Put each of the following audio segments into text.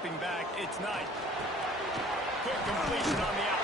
dropping back. It's Knight. Quick completion on the out.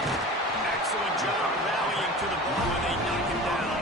Excellent job rallying to the ball, and they knock him down.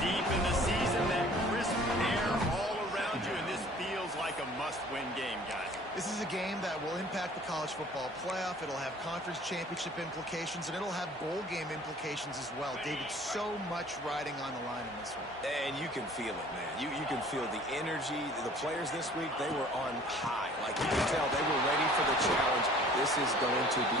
Deep in the season, that crisp air all around you, and this feels like a must-win game, guys. This is a game that will impact the college football playoff. It'll have conference championship implications, and it'll have bowl game implications as well. David, so much riding on the line in this one. And you can feel it, man. You can feel the energy. The players this week, they were on high. Like, you can tell they were ready for the challenge. This is going to be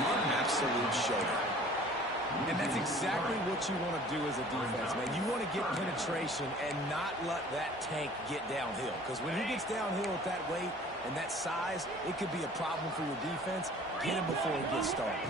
an absolute showdown. And that's exactly what you want to do as a defense, man. You want to get penetration and not let that tank get downhill. Because when he gets downhill at that weight and that size, it could be a problem for your defense. Get him before he gets started.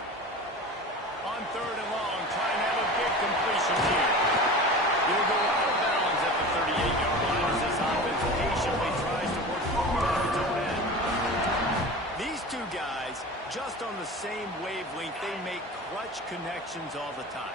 On 3rd and long, try and have a big completion here. He'll go out of bounds at the 38-yard line as this offense patiently tries to work forward on its own end. These two guys, just on the same wavelength, they make clutch connections all the time.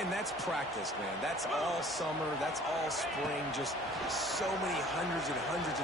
And that's practice, man. That's all summer. That's all spring. Just so many hundreds and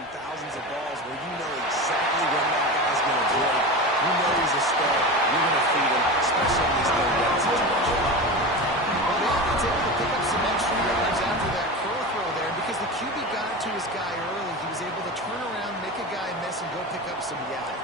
thousands of balls where you know exactly when that guy's going to break. You know he's a star. You're going to feed him, especially in this third down situation. Well, the offense able to pick up some extra yards after that curl throw there because the QB got to his guy early. He was able to turn around, make a guy miss, and go pick up some yard.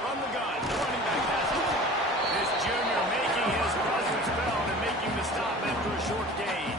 From the gun, the running back has it. This junior making his presence felt and making the stop after a short gain.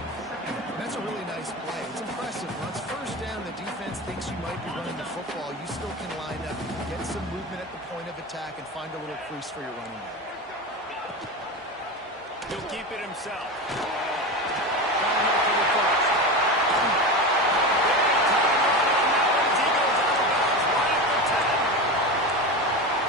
That's a really nice play. It's impressive. Once first down, the defense thinks you might be running the football. You still can line up, get some movement at the point of attack, and find a little crease for your running back. He'll keep it himself. Trying to look for the first.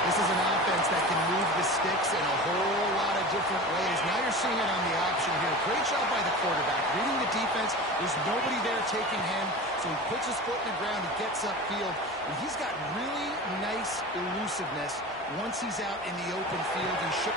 This is an offense that can move the sticks in a whole lot of different ways. Now you're seeing it on the option here. Great job by the quarterback. Reading the defense, there's nobody there taking him, so he puts his foot in the ground, he gets upfield, and he's got really nice elusiveness once he's out in the open field. And it's a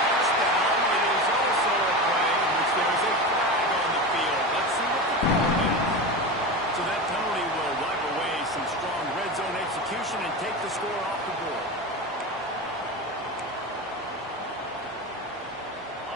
touchdown. It is also a play in which there's a flag on the field. Let's see what the call is. So that penalty will wipe away some strong red zone execution and take the score off the board.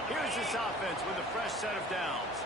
Here's this offense with a fresh set of downs.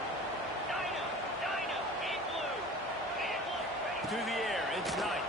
To the air, it's Knight.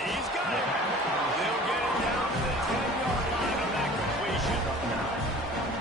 He's got it. They'll get it down to the 10-yard line on that completion.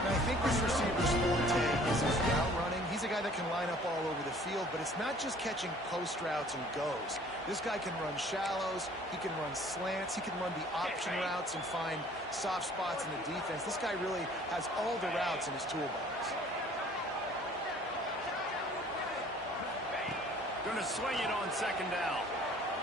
And I think this receiver's forte is his route running. He's a guy that can line up all over the field, but it's not just catching post routes and goes. This guy can run shallows, he can run slants, he can run the option routes and find soft spots in the defense. This guy really has all the routes in his toolbox. Going to swing it on 2nd down.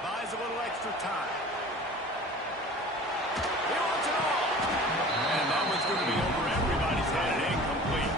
Buys a little extra time. He wants it all. And that one's going to be over everybody's head and incomplete.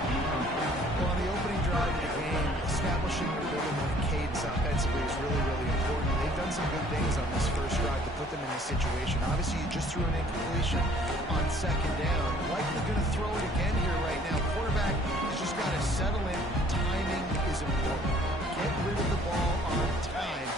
Well, on the opening drive of the game, establishing the rhythm of cadence offensively is really, really important. They've done some good things on this first drive to put them in this situation. Obviously, you just threw an incompletion on 2nd down. Likely going to throw it again here right now. Quarterback has just got to settle in. Timing is important. Get rid of the ball on time.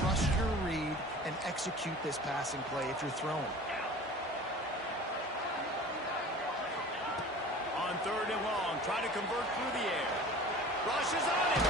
Trust your read and execute this passing play if you're throwing. On 3rd and long, try to convert through the air. Rush is on him.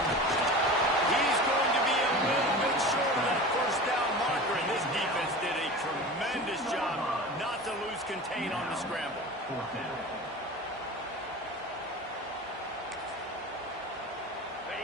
He's going to be a little bit short of that first down marker, and this defense did a tremendous job not to lose contain on the scramble.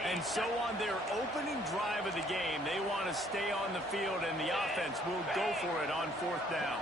And so on their opening drive of the game, they want to stay on the field, and the offense will go for it on 4th down.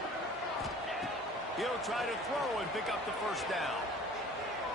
He'll try to throw and pick up the first down.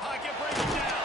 Pocket breaking down.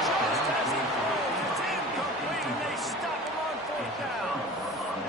Just as he throws, it's incomplete, and they stop him on 4th down.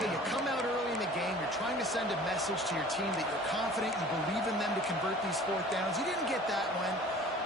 Hey, you come out early in the game, you're trying to send a message to your team that you're confident, you believe in them to convert these 4th downs. You didn't get that one.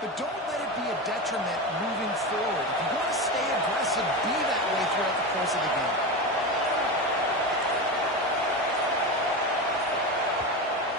But don't let it be a detriment moving forward. If you want to stay aggressive, be that way throughout the course of the game.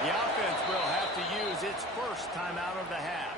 The offense will have to use its first timeout of the half.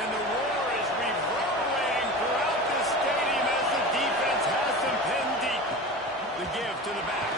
And the roar is reverberating throughout this to the back.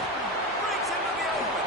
Breaks into the open.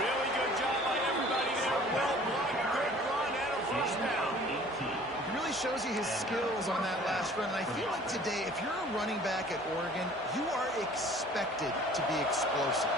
Really good job by everybody there. Well blocked, good run, and a first down. He really shows you his skills on that last run. And I feel like today, if you're a running back at Oregon, you are expected to be explosive.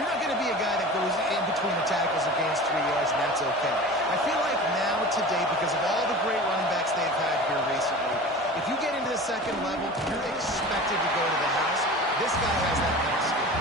You're not going to be a guy that goes in between the tackles and gains 3 yards, and that's okay. I feel like now, today, because of all the great running backs they've had here recently, if you get into the second level, you're expected to go to the house. This guy has that kind of skill.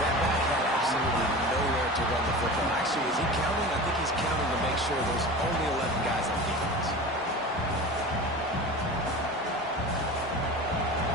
That back had absolutely nowhere to run the football. Actually, is he counting? I think he's counting to make sure there's only 11 guys on defense.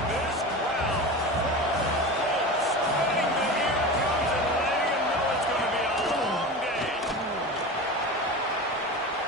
This crowd spreading the eardrums and letting him know it's going to be a long day.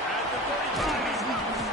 At the 35, he's loose.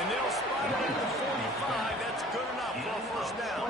And they'll spot it at the 45. That's good enough for a first down.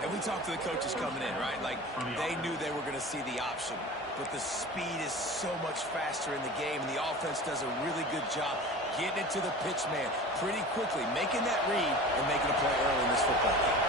And we talked to the coaches coming in, right? Like, they knew they were going to see the option. But the speed is so much faster in the game, and the offense does a really good job getting it to the pitch man pretty quickly, making that read and making a play early in this football game.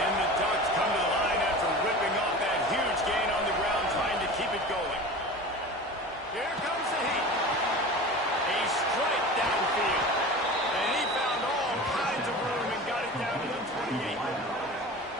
And the Ducks come to the line after ripping off that huge gain on the ground, trying to keep it going. Here comes the heat. A strike downfield. And he found all kinds of room and got it down to the 28.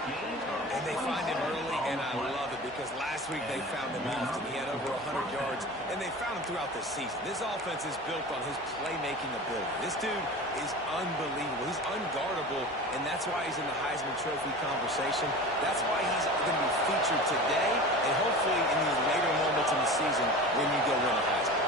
And they find him early, and I love it because last week they found him often. He had over 100 yards, and they found him throughout the season. This offense is built on his playmaking ability. This dude is unbelievable. He's unguardable, and that's why he's in the Heisman Trophy conversation. That's why he's going to be featured today, and hopefully in these later moments in the season when you go win a Heisman.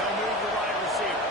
They'll move the wide receiver.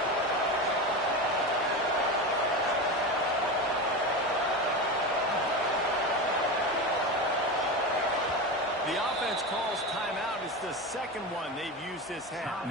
The offense calls timeout. It's the second one they've used this half.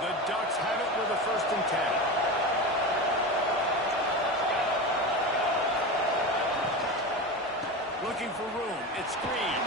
The Ducks have it with a 1st and 10. Looking for room. It's Green.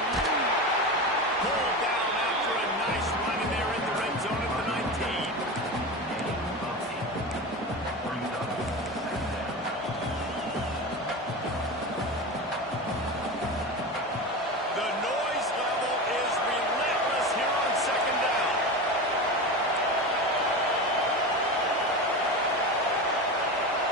Pulled down after a nice run, and they're in the red zone at the 19.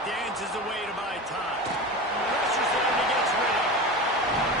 Dances away to buy time. Pressures there and he gets rid of it.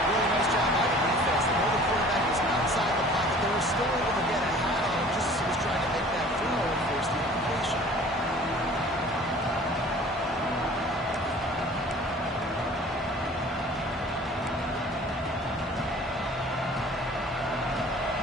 Really nice job by the defense. They know the quarterback was outside the pocket. They were still able to get a hat on him just as he was trying to make that throw and force the incompletion.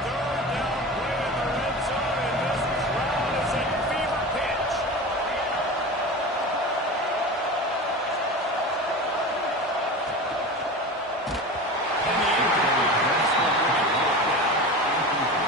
Third down play in the red zone, and this crowd is at fever pitch.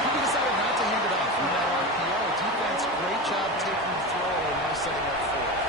He decided not to hand it off on that RPO. Defense, great job taking the throw and now setting up fourth.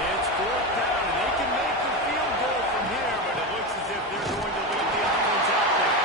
It's 4th down, and they can make the field goal from here, but it looks as if they're going to leave the offense out there.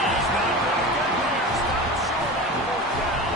He's not going to get there. Stop short on 4th down.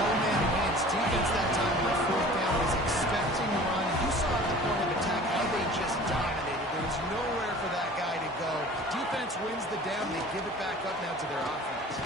Low man wins. Defense that time on 4th down was expecting the run. You saw at the point of attack how they just dominated. There was nowhere for that guy to go. Defense wins the down. They give it back up now to their offense.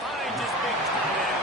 Finds his big tight end.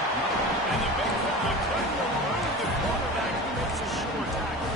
And the big fella couldn't alert the quarterback who makes a sure tackle.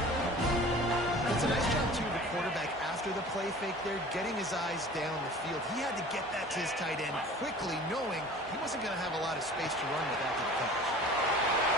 It's a nice job, too, the quarterback, after the play fake there, getting his eyes down the field. He had to get that to his tight end quickly, knowing he wasn't going to have a lot of space to run with after the catch.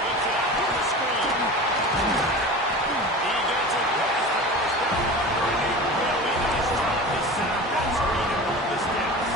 Looks it out on the screen. He gets it past the first down marker, and a really nice job to set up that screen and move the sticks.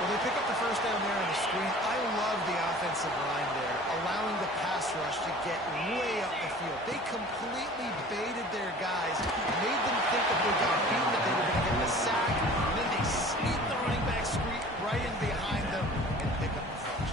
Well, they pick up the first down there on the screen. I love the offensive line there, allowing the pass rush to get way up the field. They completely baited their guys, made them think that they got beat, that they were going to get the sack, and then they sneak the running back screen right in behind them and pick up the first.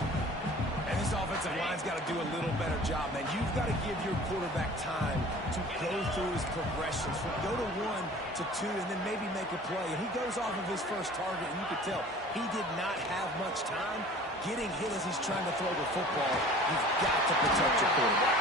And this offensive line's got to do a little better job, man. You've got to give your quarterback time to go through his progressions, from go to 1 to 2, and then maybe make a play. And he goes off of his first target, and you could tell he did not have much time getting hit as he's trying to throw the football. You've got to protect your quarterback.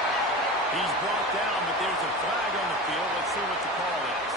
He's brought down, but there's a flag on the field. Let's see what the call is.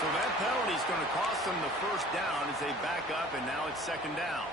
So that penalty is going to cost them the first down as they back up, and now it's second down.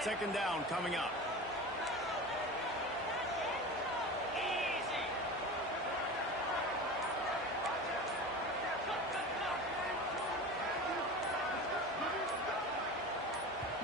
Second down coming up.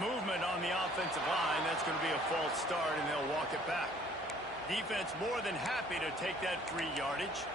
Movement on the offensive line. That's going to be a false start, and they'll walk it back. Defense more than happy to take that free yardage.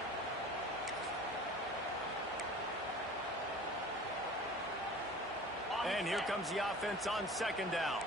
And here comes the offense on second down.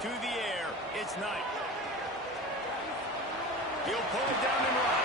To the air, it's Knight. He'll pull it down and run.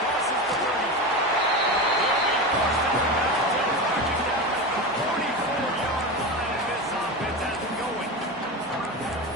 Crosses the 35. He'll be forced out of bounds and marching down at the 44-yard line, and this offense has it going.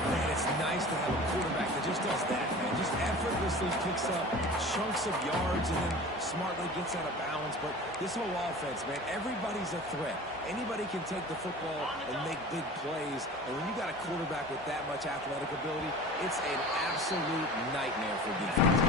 Man, it's nice to have a quarterback that just does that, man. Just effortlessly picks up chunks of yards and then smartly gets out of bounds. But this whole offense, man, everybody's a threat. Anybody can take the football and make big plays. And when you got a quarterback with that much athletic ability, it's an absolute nightmare for defense.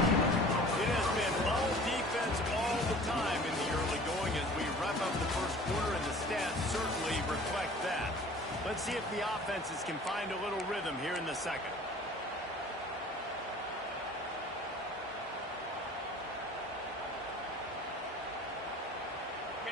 It has been all defense all the time in the early going as we wrap up the first quarter, and the stats certainly reflect that. Let's see if the offenses can find a little rhythm here in the second.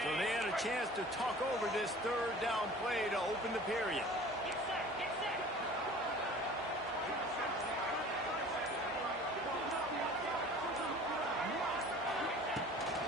So they had a chance to talk over this third down play to open the period.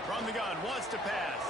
From the gun, wants to pass.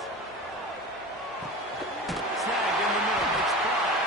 Snag in the middle, it's Clyde.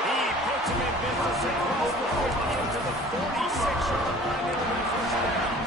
He puts him in business across the 50 into the 46-yard line into the first down.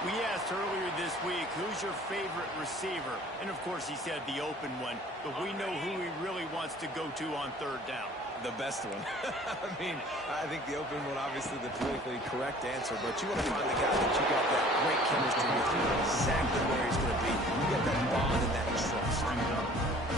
We asked earlier this week, who's your favorite receiver? And, of course, he said the open one. But we know who he really wants to go to on third down. The best one. I mean, I think the open one, obviously the politically correct answer, but you want to find the guy that you got that great chemistry with. You know exactly where he's going to be. You get that bond and that trust.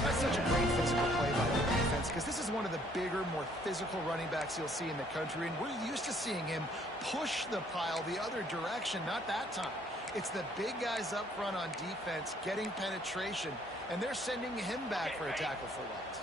That's such a great physical play by the defense, because this is one of the bigger, more physical running backs you'll see in the country, and we're used to seeing him push the pile the other direction. Not that time. It's the big guys up front on defense getting penetration, and they're sending him back for a tackle for loss.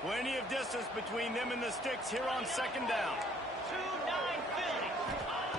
Plenty of distance between them and the sticks here on second down.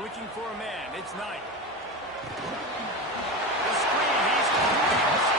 Looking for a man, it's Knight. The screen, he's close.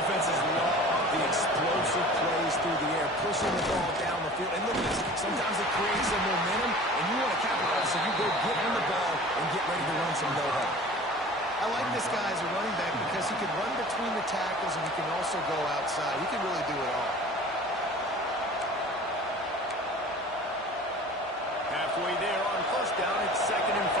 takeaway there on first down. It's 2nd and 5.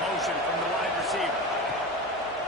Motion from the wide receiver.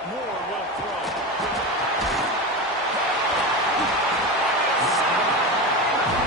Moore will throw.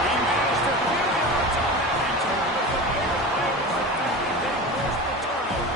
He managed to peel the odds on that return, but the bigger play was the fact that they forced the turnover.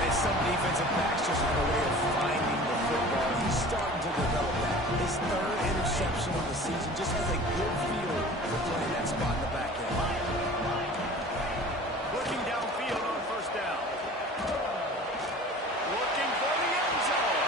And some defensive backs just have a way of finding the football. He's starting to develop that. His 3rd interception of the season, just has a good feel for playing that spot in the back end. Looking downfield on first down. Looking for the end zone.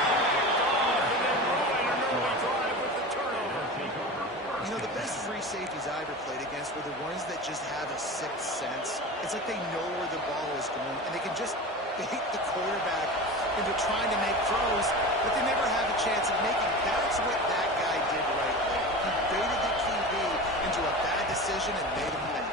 Picked off and then ruin an early drive with the turnover. You know, the best free safeties I ever played against were the ones that just have a sixth sense. It's like they know where the ball is going, and they can just bait the quarterback into trying to make throws, but they never have a chance of making. That's what that guy did right there. He baited the QB into a bad decision and made him pay.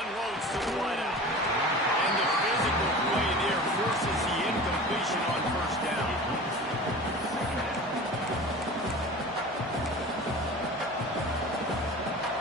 Unloads to the wideout. And the physical play there forces the incompletion on first down.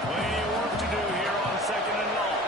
Plenty of work to do here on 2nd and long.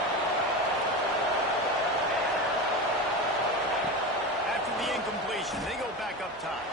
After the incompletion, they go back up top.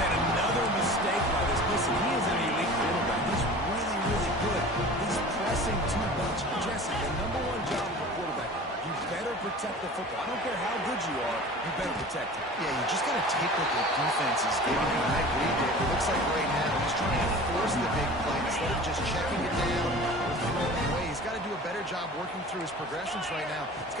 And another mistake by this. Listen, he is an elite quarterback. He's really, really good. He's pressing too much. Jesse, the number 1 job of a quarterback, you better protect the football. I don't care how good you are, you better protect it. Yeah, you just got to take what the defense is giving you. I agree, Dave. It looks like right now he's trying to force the big play instead of just checking it down or throwing away. He's got to do a better job working through his progressions right now. He's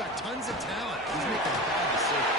got tons of talent. He's making a bad decision.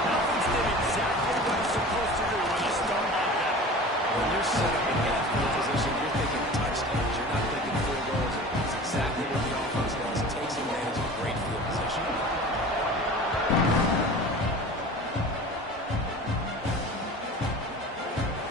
Dolphins did exactly what it's supposed to do when you start like that. When you're set up in that field position, you're thinking touchdowns. You're not thinking field goals. It's exactly what the offense does. It takes advantage of great field position.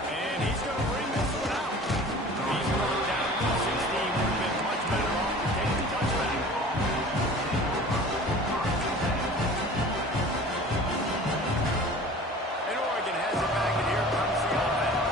And he's going to bring this one out. He's brought down to 16. Would have been much better off to take the touchback. And Oregon has it back, and here comes the offense.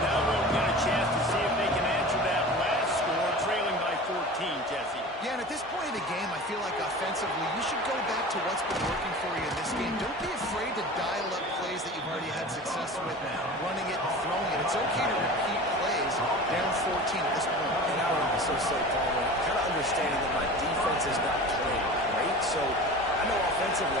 Now we'll get a chance to see if they can answer that last score, trailing by 14, Jesse. Yeah, and at this point in the game, I feel like offensively, you should go back to what's been working for you in this game. Don't be afraid to dial up plays that you've already had success with, running it and throwing it. It's okay to repeat plays down 14 at this point. And I would also say, Paul, kind of understanding that my defense is not playing great, so I know offensively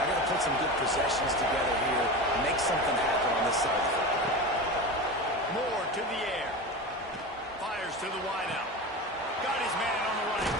I got to put some good possessions together here and make something happen on this side of the football. Moore to the air. Fires to the wideout. Got his man on the right.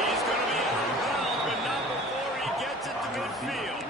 He's going to be out of bounds, but not before he gets it to midfield.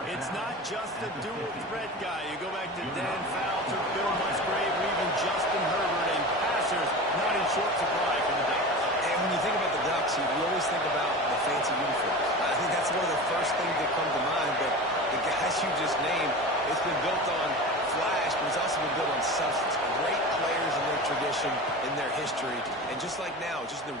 It's not just a dual threat guy. You go back to Dan Fouts or Bill Musgrave or even Justin Herbert, and passers not in short supply for the Ducks. And when you think about the Ducks, you always think about the fancy uniforms. I think that's one of the first things that come to mind, but the guys you just named, it's been built on flash, but it's also been built on substance. Great players in their tradition, in their history, and just like now, just in the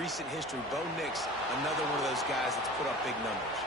recent history, Bo Nix, another one of those guys that's put up big numbers.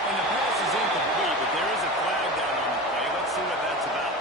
And the pass is incomplete, but there is a flag down on the play. Let's see what that's about.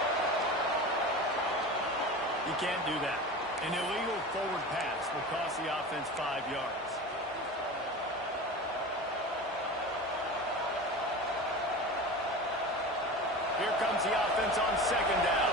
You can't do that. An illegal forward pass will cost the offense 5 yards. Here comes the offense on 2nd down.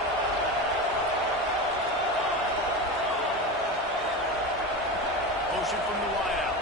Motion from the wideout.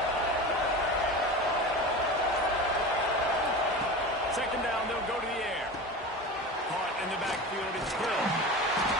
2nd down, they'll go to the air. Caught in the backfield, it's Hill.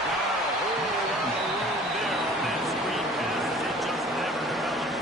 Not a whole lot of room there on that screen pass. It just never developed.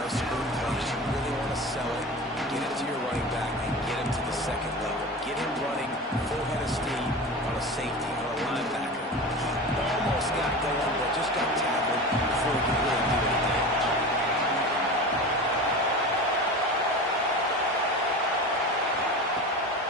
A screen pass, you really want to sell it, get it to your running back, and get him to the second level. Get him running full head of steam on a safety, on a linebacker. He almost got going, but just got tackled before he could really do any damage.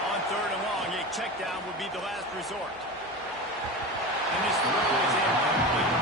On 3rd down would be the last resort. And this throw is incomplete.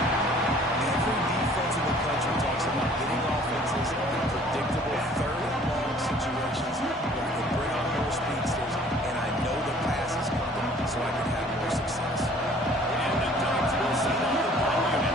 Every defense in the country talks about getting offenses in predictable third-and-long situations where I can bring on more speedsters, and I know the pass is coming, so I can have more success. And the Ducks will send out the punt unit.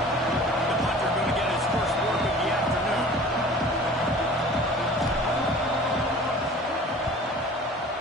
The punter going to get his first work of the afternoon.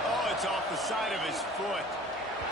Oh, it's off the side of his foot.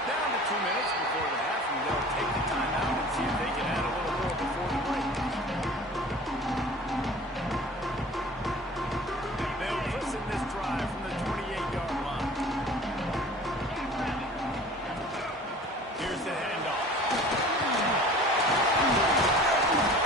Down to 2 minutes before the half, and they'll take the time out and see if they can add a little more before the break. They'll listen this drive from the 28-yard line. Here's the handoff.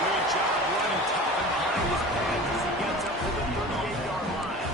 Good job running tough and behind his pads as he gets up to the 38-yard line.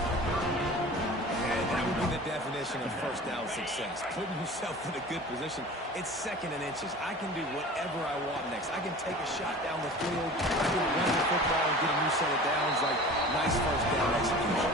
And that would be the definition of first down success. Putting yourself in a good position. It's 2nd and inches. I can do whatever I want next. I can take a shot down the field. I can run the football and get a new set of downs. Like, nice first down execution.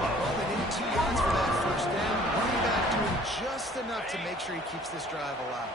Well, they needed 2 yards for that first down. Running back doing just enough to make sure he keeps this drive alive.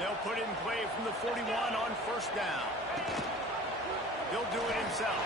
They'll put it in play from the 41 on first down. He'll do it himself.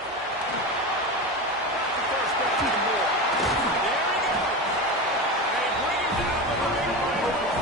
Got the first down and more. There he goes. They bring him down with a big play with 46.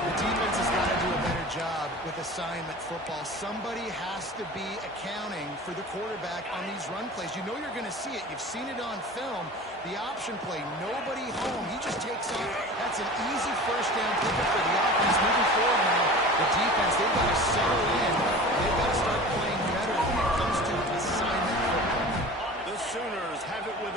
The defense has got to do a better job with assignment football. Somebody has to be accounting for the quarterback on these run plays. You know you're going to see it. You've seen it on film. The option play, nobody home. He just takes off. That's an easy first down pickup for the offense. Moving forward now, the defense, they've got to settle in. They've got to start playing better when it comes to assignment football. The Sooners have it with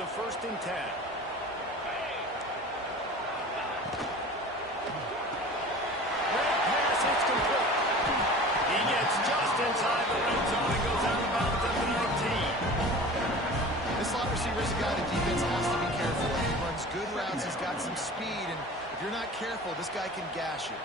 a 1st and 10. Great pass, it's complete. He gets just inside the red zone and goes out of bounds at the 19. This slot receiver is a guy the defense has to be careful of. He runs good routes. He's got some speed, and if you're not careful, this guy can gash you.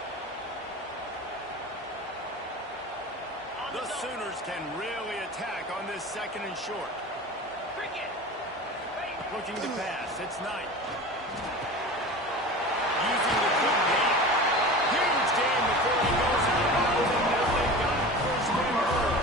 The Sooners can really attack on this 2nd and short. Looking to pass. It's Knight. Using the quick game. Huge game before he goes out of bounds, and now they've got first and goal.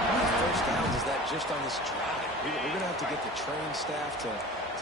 How many first downs is that just on this drive? We're going to have to get the trained staff to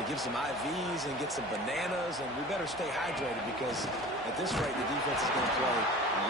give some IVs and get some bananas, and we better stay hydrated because at this rate, the defense is going to play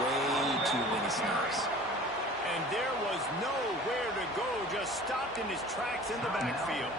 way too many snaps. And there was nowhere to go, just stopped in his tracks in the backfield.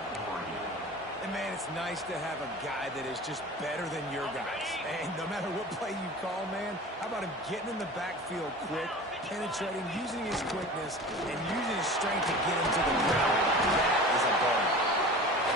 And, man, it's nice to have a guy that is just better than your guys. And no matter what play you call, man, how about him getting in the backfield quick, penetrating, using his quickness, and using his strength to get him to the ground. That is a ball.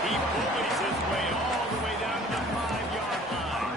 He bullies his way all the way down to the 5-yard line.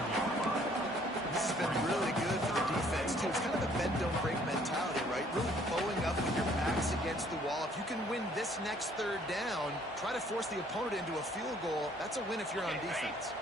This has been really good for the defense, too. It's kind of a bend-don't-break mentality, right? Really bowing up with your backs against the wall. If you can win this next 3rd down, try to force the opponent into a field goal. That's a win if you're on defense.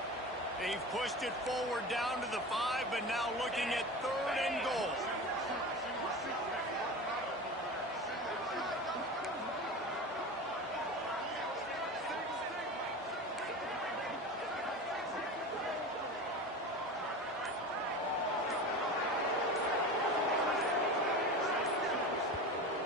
They've pushed it forward down to the 5, but now looking at 3rd and goal.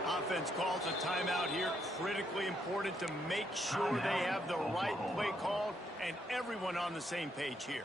Offense calls a timeout here. Critically important to make sure they have the right play called and everyone on the same page here.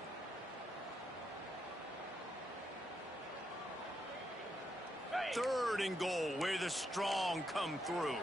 Third and goal, where the strong come through.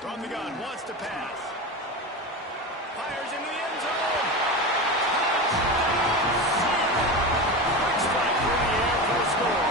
From the gun, wants to pass. Fires into the end zone. Quick strike through the air for a score.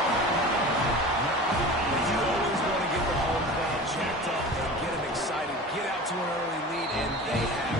You always want to get the home crowd jacked up and get them excited, get out to an early lead, and they have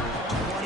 20-0.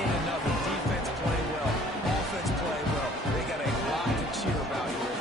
Defense playing well, offense playing well. They got a lot to cheer about here.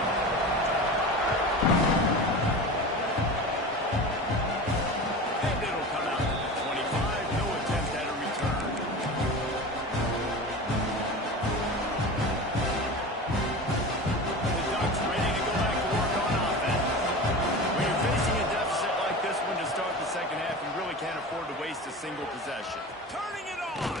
the possession. Turning it on.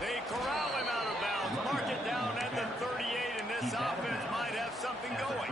They corral him out of bounds. Mark it down at the 38, and this offense might have something going.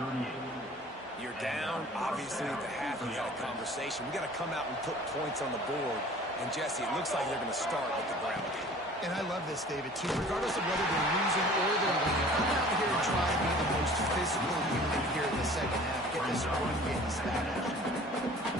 You're down. Obviously, at the half, you had a conversation. We got to come out and put points on the board. And, Jesse, it looks like they're going to start with the ground game. And I love this, David, too. Regardless of whether they're losing or they're winning, I'm out here to try to be the most physical unit here in the second half. Get this run game started.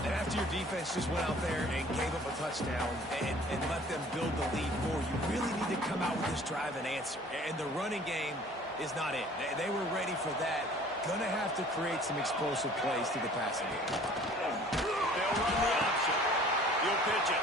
And after your defense just went out there and gave up a touchdown and let them build the lead more, you really need to come out with this drive and answer. And the running game is not it. They were ready for that. Gonna have to create some explosive plays through the passing game. They'll run the option. He'll pitch it.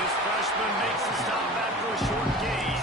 This freshman makes the stop after a short gain.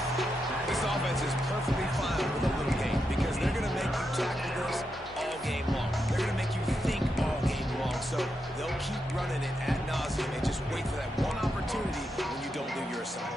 This offense is perfectly fine with a little game because they're going to make you tackle this all game long. They're going to make you think all game long. So they'll keep running it ad nauseum and just wait for that one opportunity when you don't do your assignment.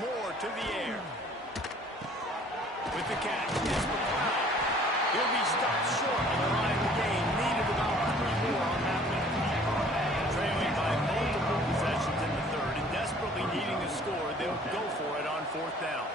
Moore to the air. With the catch, it's McLeod. He'll be stopped short on the line of the game. Needed about 3 more on that one. Trailing by multiple possessions in the third and desperately needing to score, they'll go for it on 4th down.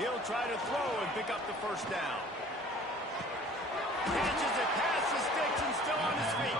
He'll try to throw and pick up the 1st down. Catches it past the sticks and still on his feet.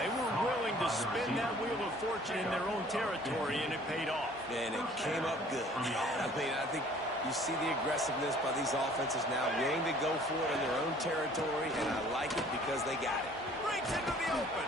They were willing to spin that wheel of fortune in their own territory, and it paid off. And it came up good. I mean, I think you see the aggressiveness by these offenses now, willing to go for it in their own territory, and I like it because they got it. Breaks into the open.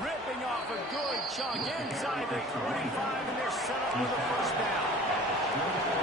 Ripping off a good chunk inside the 25, and they're set up with a 1st down.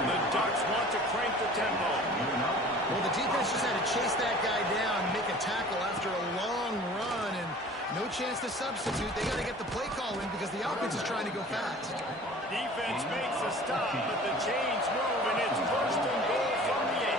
The Ducks want to crank the tempo. Well, the defense just had to chase that guy down, make a tackle after a long run, and no chance to substitute. They got to get the play call in because the offense is trying to go fast. Defense makes a stop, but the chains move, and it's 1st and goal from the 8.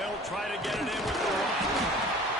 They'll try to get it in with the run.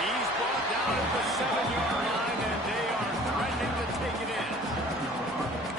He's brought down at the 7-yard line, and they are threatening to take it in.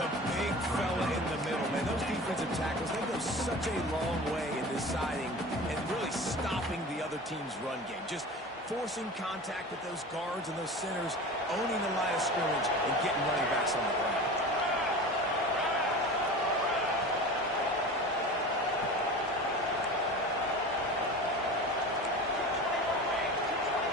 The big fella in the middle, man. Those defensive tackles, they go such a long way in deciding and really stopping the other team's run game. Just forcing contact with those guards and those centers, owning the line of scrimmage, and getting running backs on the ground.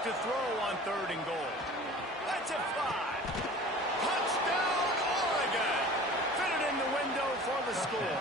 To throw on 3rd and goal. That's a fly. Touchdown, Oregon. Fitted in the window for the score.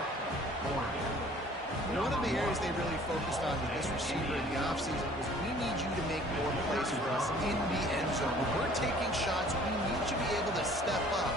One of the areas they really focused on with this receiver in the offseason was we need you to make more plays for us in the end zone. When we're taking shots, we need you to be able to step up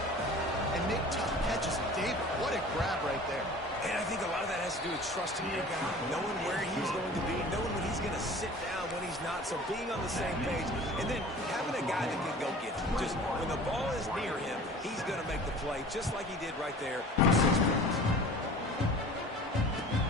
and make tough catches. And David, what a grab right there. And I think a lot of that has to do with trusting your guy, knowing where he's going to be, knowing when he's going to sit down, when he's not. So being on the same page, and then having a guy that can go get it. Just when the ball is near him, he's going to make the play, just like he did right there for 6 points.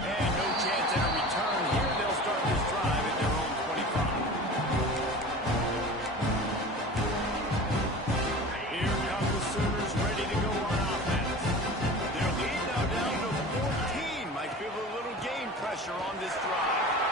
And no chance at a return here. They'll start this drive at their own 25. Here come the Sooners ready to go on offense. Their lead now down to 14. Might feel a little game pressure on this drive.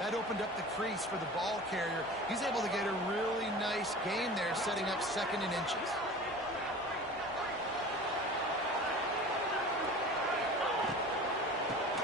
That opened up the crease for the ball carrier. He's able to get a really nice gain there, setting up 2nd and inches.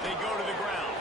They go to the ground.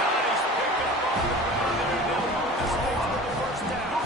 Nice pickup on the ground there. They'll move the sticks with the first down.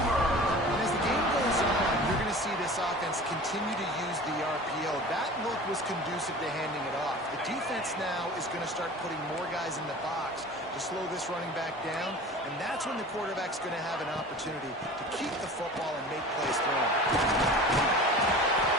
And as the game goes on, you're going to see this offense continue to use the RPO. That look was conducive to handing it off. The defense now is going to start putting more guys in the box to slow this running back down, and that's when the quarterback's going to have an opportunity to keep the football and make plays through it.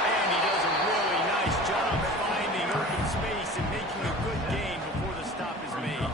And he does a really nice job finding open space and making a good gain before the stop is made.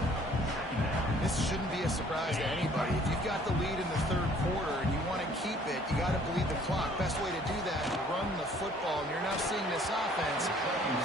This shouldn't be a surprise to anybody. If you've got the lead in the 3rd quarter and you want to keep it, you got to bleed the clock. Best way to do that, run the football. And you're now seeing this offense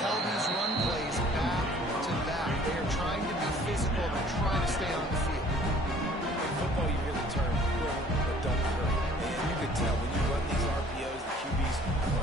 call these run plays back to back. They are trying to be physical. They're trying to stay on the field. In football, you really turn quick, but don't hurry. And you can tell when you run these RPOs, the QBs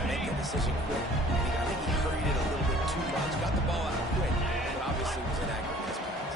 make a decision quick. I think he hurried it a little bit too much. Got the ball out quick, but obviously was inaccurate in his pass.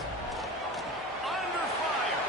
Under fire.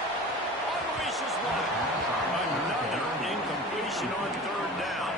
Unleashes one. Another incompletion on 3rd down.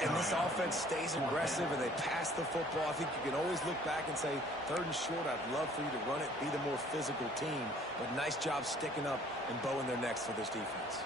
And this offense stays aggressive and they pass the football. I think you can always look back and say, 3rd and short, I'd love for you to run it, be the more physical team. But nice job sticking up and bowing their necks for this defense.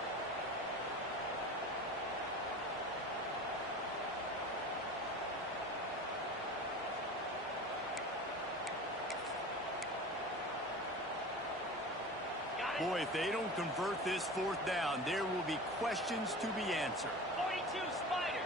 Boy, if they don't convert this 4th down, there will be questions to be answered. 42 Spider.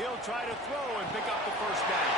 He'll try to throw and pick up the first down.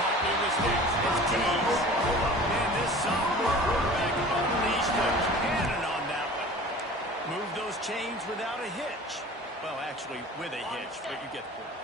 Partly with sticks. It's Keys. And this sophomore quarterback unleashed a cannon on that one. Move those chains without a hitch. Well, actually, with a hitch, but you get the point.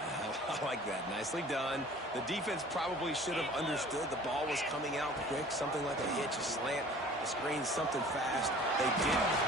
I like that. Nicely done. The defense probably should have understood the ball was coming out quick, something like a hitch, a slant, a screen, something fast. They didn't.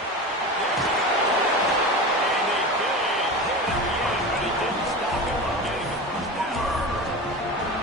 And they did hit at the end, but he didn't stop him from getting the first down.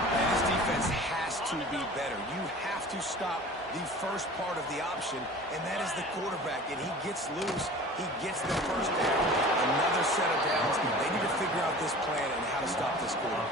And this defense has to be better. You have to stop the first part of the option, and that is the quarterback. And he gets loose. He gets the first down. Another set of downs. They need to figure out this plan and how to stop this quarterback.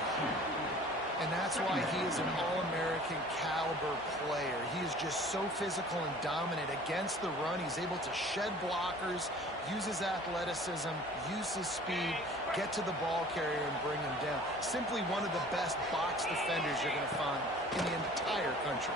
And that's why he is an All-American caliber player. He is just so physical and dominant against the run. He's able to shed blockers, use his athleticism, use his speed, get to the ball carrier and bring him down. Simply one of the best box defenders you're going to find in the entire country.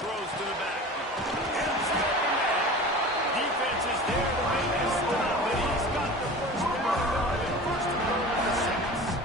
Throws to the back. Ends the open man. Defense is there to make a stop, but he's got the first down. They'll have it 1st and goal at the 6.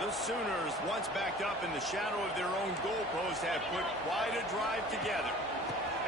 The Sooners, once backed up in the shadow of their own goalpost, have put quite a drive together.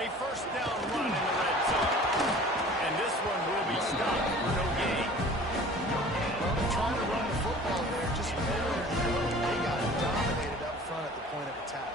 A 1st down run in the red zone. And this one will be stopped for no gain. Well, they're trying to run the football there. Just they got dominated up front at the point of attack.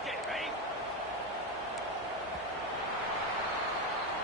Okay, ready?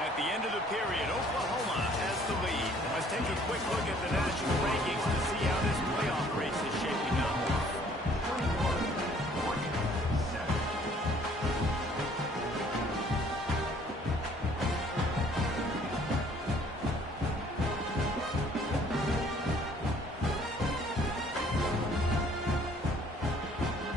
At the end of the period, Oklahoma has the lead. Let's take a quick look at the national rankings to see how this playoff race is shaping up.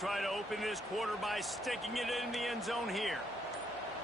Try to open this quarter by sticking it in the end zone here.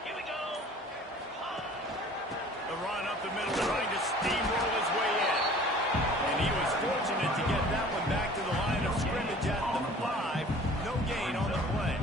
Here we go. The run up the middle, trying to steamroll his way in. And he was fortunate to get that one back to the line of scrimmage at the 5. No gain on the play.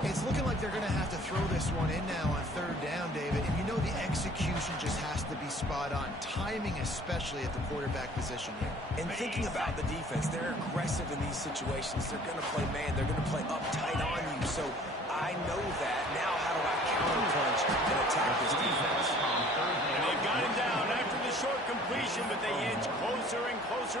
It's looking like they're going to have to throw this one in now on 3rd down, David. And you know the execution just has to be spot on. Timing, especially at the quarterback position here. And thinking about the defense, they're aggressive in these situations. They're going to play man. They're going to play uptight on you. So I know that. Now how do I counterpunch and attack this defense? And they've got him down after the short completion, but they inch closer and closer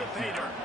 to pay dirt.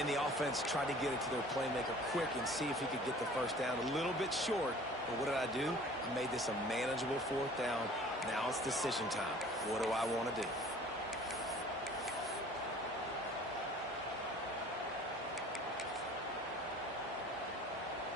And the offense tried to get it to their playmaker quick and see if he could get the first down. A little bit short, but what did I do? I made this a manageable fourth down. Now it's decision time. What do I want to do?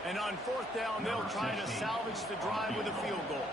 And on fourth down, they'll try to salvage the drive with a field goal.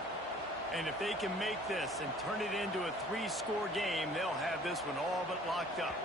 And if they can make this and turn it into a 3-score game, they'll have this one all but locked up.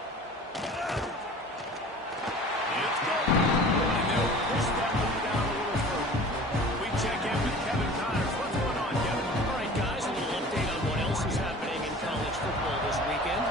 It's good. And they'll push that one down a little further. We check in with Kevin Connors. What's going on, Kevin? All right, guys, a little update on what else is happening in college football this weekend.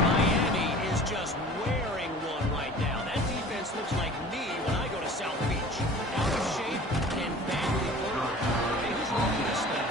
Miami is just wearing one right now. That defense looks like me when I go to South Beach. Out of shape and badly burned. Hey, who's running this thing?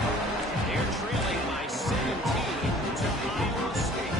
They're trailing by 17 to Iowa State.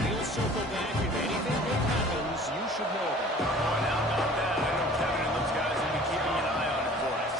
He'll circle back. If anything big happens, you should know that. Oh, now about that. I know Kevin and those guys will be keeping an eye on it for us.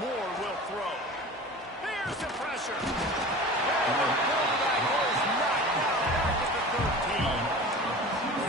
Moore will throw. Here's the pressure. And the quarterback goes knocked out back at the 13.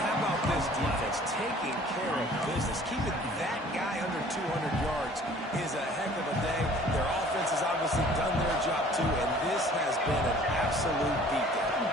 How about this defense taking care of business? Keeping that guy under 200 yards is a heck of a day. Their offense has obviously done their job too, and this has been an absolute beatdown.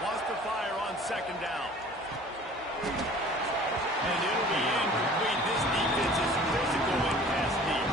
Wants to fire on second down. And it'll be incomplete. This defense is physical and pass deep.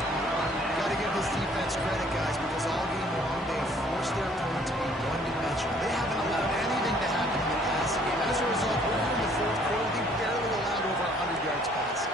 Got to give this defense credit, guys, because all game long they have forced their opponent to be one-dimensional. They haven't allowed anything to happen in the passing game. As a result, we're in the fourth quarter. They barely allowed over 100 yards passing.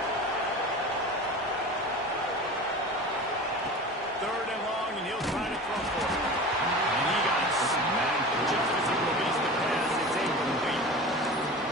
Third and long, and he'll try to throw for it. And he got smacked just as he released the pass. It's incomplete.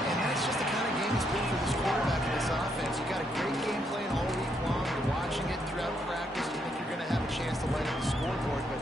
And that's just the kind of game it's been for this quarterback and this offense. You got a great game plan all week long. You're watching it throughout practice. You think you're going to have a chance to light up the scoreboard, but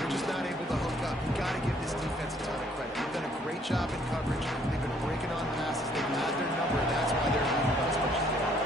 you're just not able to hook up. You got to give this defense a ton of credit. They've done a great job in coverage. They've been breaking on passes. They've had their number, and that's why they're leading by as much as they are.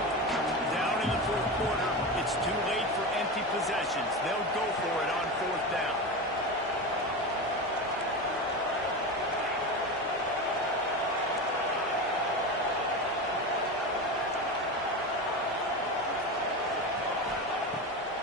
Down in the fourth quarter, it's too late for empty possessions. They'll go for it on fourth down.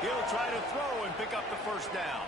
He'll try to throw and pick up the first down.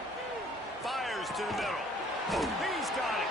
Fires to the middle. He's got it.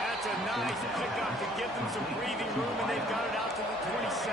That's a nice pickup to give them some breathing room, and they've got it out to the 27.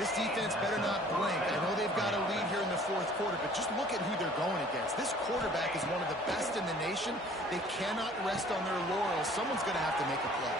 This defense better not blink. I know they've got a lead here in the fourth quarter, but just look at who they're going against. This quarterback is one of the best in the nation. They cannot rest on their laurels. Someone's going to have to make a play.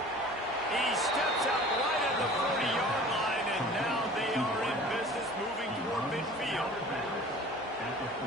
He steps out right at the 40-yard line, and now they are in business moving toward midfield.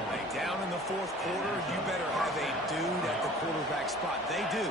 Hey, down in the fourth quarter, you better have a dude at the quarterback spot. They do,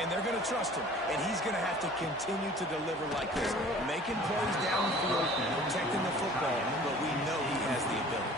and they're going to trust him, and he's going to have to continue to deliver like this, making plays downfield, protecting the football, but we know he has the ability.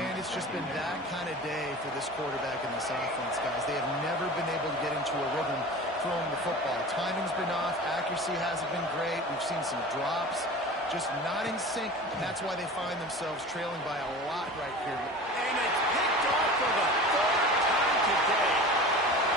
And it's just been that kind of day for this quarterback and this offense, guys. They have never been able to get into a rhythm throwing the football. Timing's been off. Accuracy hasn't been great. We've seen some drops. Just not in sync. That's why they find themselves trailing by a lot right here. And it's picked off for the third time today.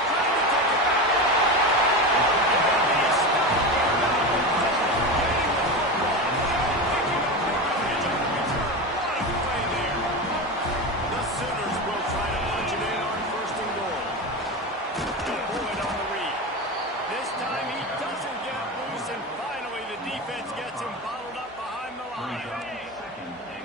Trying to take it back. And he's stopped there now. Getting the football. Picking up the yardage on the return. What a play there. The Sooners will try to punch it in on first and goal. Boyd on the read. This time he doesn't get loose, and finally the defense gets him bottled up behind the line.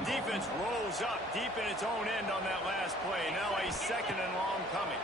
Defense rolls up deep in its own end on that last play. Now a second and long coming.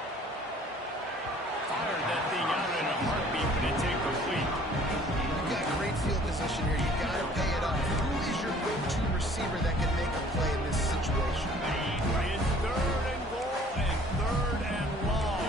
Fired that thing out in a heartbeat, but it's incomplete. You've got great field position here. You've got to pay it up. Who is your go-to receiver that can make a play in this situation? It's third and goal and third and long.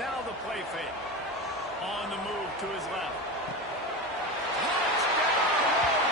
Now the play fake. On the move to his left.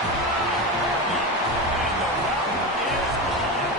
And the route is on.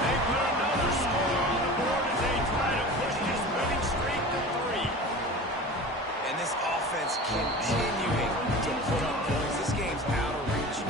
They put another score on the board as they try to push this winning streak to 3. And this offense continuing to put up points. This game's out of reach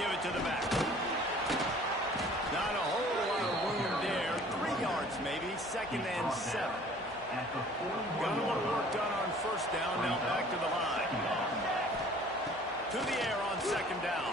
give it to the back. Not a whole lot of room there. 3 yards maybe, 2nd and 7. Got a little work done on first down, now back to the line. To the air on 2nd down.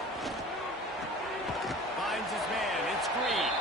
Finds his man, it's Green.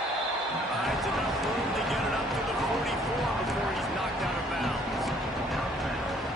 Finds enough room to get it up to the 44 before he's knocked out of bounds.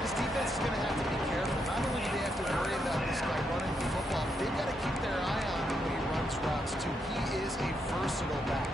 This defense is going to have to be careful. Not only do they have to worry about this guy running the football, they've got to keep their eye on him when he runs routes, too. He is a versatile back.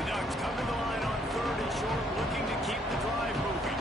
The Ducks come to the line on 3rd and short, looking to keep the drive moving.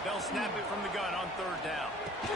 They'll snap it from the gun on 3rd down. Oh,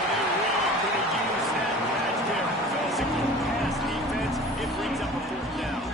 they really could have used that catch there. Physical pass defense. It brings up a 4th down.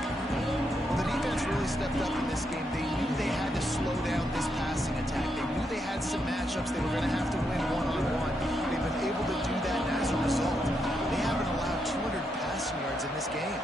Well, the defense really stepped up in this game. They knew they had to slow down this passing attack. They knew they had some matchups they were going to have to win one-on-one. They've been able to do that, and as a result, they haven't allowed 200 passing yards in this game.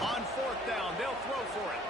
On 4th down, they'll throw for it.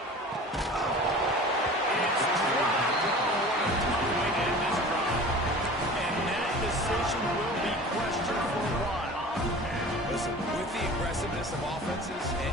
It's dropped. Oh, what a tough way to end this drive. And that decision will be questioned for a while. Listen, with the aggressiveness of offenses and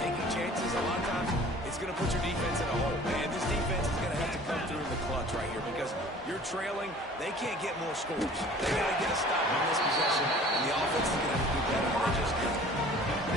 taking chances, a lot of times it's going to put your defense in a hole. And this defense is going to have to come through in the clutch right here because you're trailing. They can't get more scores. They got to get a stop on this possession, and the offense is going to have to do better than they just did.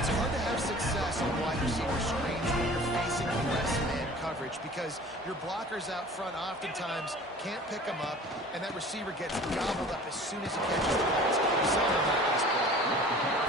It's hard to have success on wide receiver screens when you're facing press man coverage because your blockers out front oftentimes can't pick them up, and that receiver gets gobbled up as soon as he catches the pass. We saw him that last play.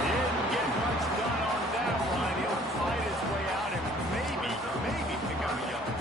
Didn't get much done on that one. He'll fight his way out and maybe pick up a yard.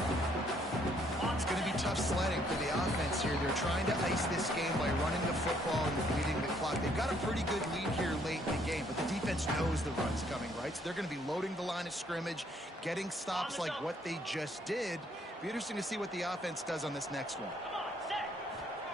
It's going to be tough sledding for the offense here. They're trying to ice this game by running the football and bleeding the clock. They've got a pretty good lead here late in the game, but the defense knows the run's coming, right? So they're going to be loading the line of scrimmage, getting stops like what they just did. Be interesting to see what the offense does on this next one.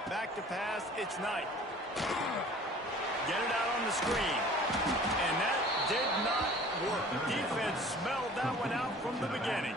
Back to pass, it's Knight. Get it out on the screen. And that did not work. Defense smelled that one out from the beginning.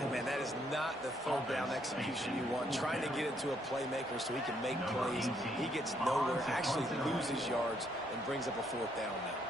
And man, that is not the 3rd down execution you want. Trying to get it to a playmaker so he can make plays. He gets nowhere, actually loses yards, and brings up a 4th down now.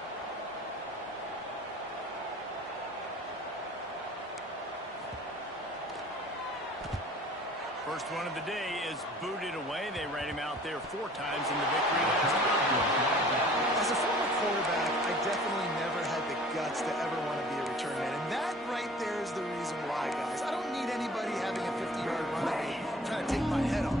First one of the day is booted away. They ran him out there 4 times in the victory last night. As a former quarterback, I definitely never had the guts to ever want to be a return man. And that right there is the reason why, guys. I don't need anybody having a 50-yard run at me trying to take my head off.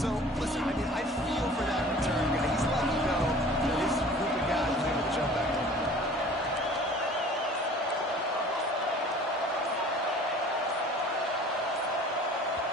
So, listen, I mean, I feel for that return guy. He's lucky, though, that his group of guys was able to jump back on.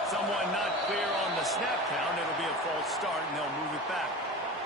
Someone not clear on the snap count. It'll be a false start, and they'll move it back.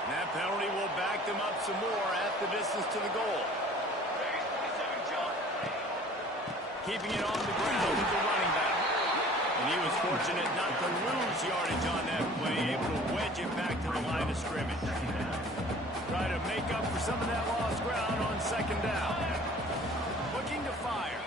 And that penalty will back them up some more at the distance to the goal. Keeping it on the ground with the running back. And he was fortunate not to lose yardage on that play, able to wedge it back to the line of scrimmage. Try to make up for some of that lost ground on 2nd down. Looking to fire.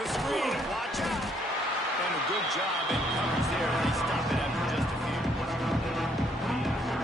The screen, watch out. And a good job in coverage there. They stop it after just a few.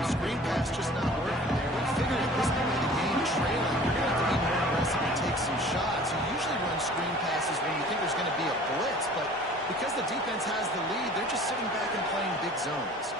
Screen pass just not working there. We figured at this point of the game, trailing, you're going to have to be more aggressive and take some shots. You usually run screen passes when you think there's going to be a blitz, but because the defense has the lead, they're just sitting back and playing big zones.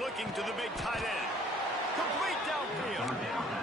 Looking to the big tight end. Complete downfield.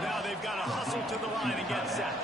Now they've got to hustle to the line and get set.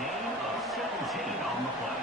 Gain of 17 on the play.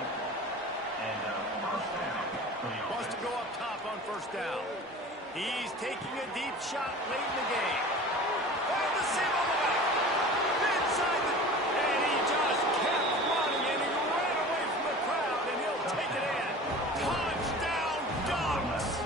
And first down. Wants to go up top on first down. He's taking a deep shot late in the game. Oh, the seam on the back. Inside the... And he just kept running, and he ran away from the crowd, and he'll take it in. Touchdown, Ducks!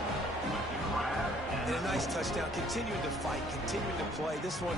And a nice touchdown. Continuing to fight, continuing to play. This one,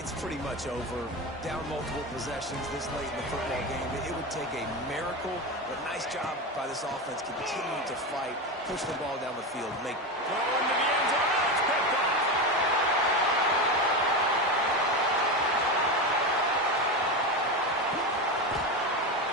it's pretty much over. Down multiple possessions this late in the football game. It would take a miracle, but nice job by this offense continuing to fight, push the ball down the field, make... Throw into the end zone. Now it's picked off.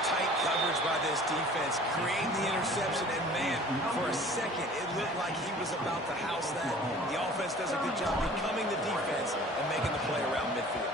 Tight coverage by this defense, creating the interception, and man, for a second, it looked like he was about to house that. The offense does a good job becoming the defense and making the play around midfield.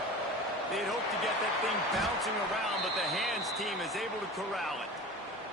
They'd hoped to get that thing bouncing around, but the hands team is able to corral it.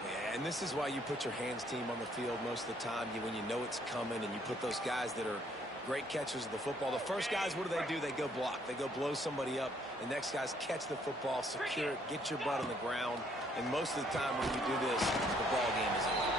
Yeah, and this is why you put your hands team on the field most of the time, when you know it's coming, and you put those guys that are great catchers of the football. The first guys, what do? They go block. They go blow somebody up. The next guys catch the football, secure it, get your butt on the ground. And most of the time when you do this, the ball game is over.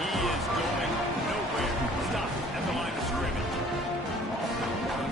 He is going nowhere. Stop at the line of scrimmage.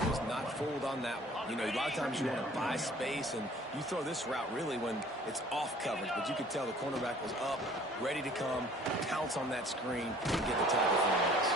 He was not fooled on that one. You know, a lot of times you want to buy space, and you throw this route really when it's off coverage. But you could tell the cornerback was up, ready to come, pounce on that screen, and get the tackle for the miss.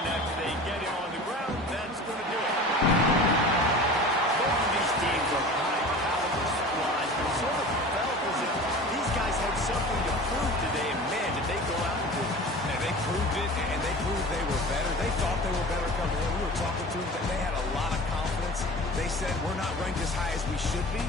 And after they get him on the ground, that's going to do it. Both of these teams are high-caliber squads, but sort of felt as if these guys had something to prove today, and man, did they go out and do it. And they proved it, and they proved they were better. They thought they were better coming in. We were talking to them, they had a lot of confidence. They said, we're not ranked as high as we should be,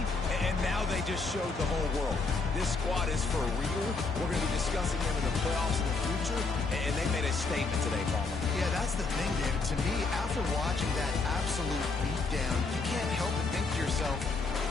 and now they just showed the whole world. This squad is for real. We're going to be discussing them in the playoffs in the future, and they made a statement today, Palmer. Yeah, that's the thing, David. To me, after watching that absolute beatdown, you can't help but think to yourself,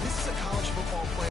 this is a college football player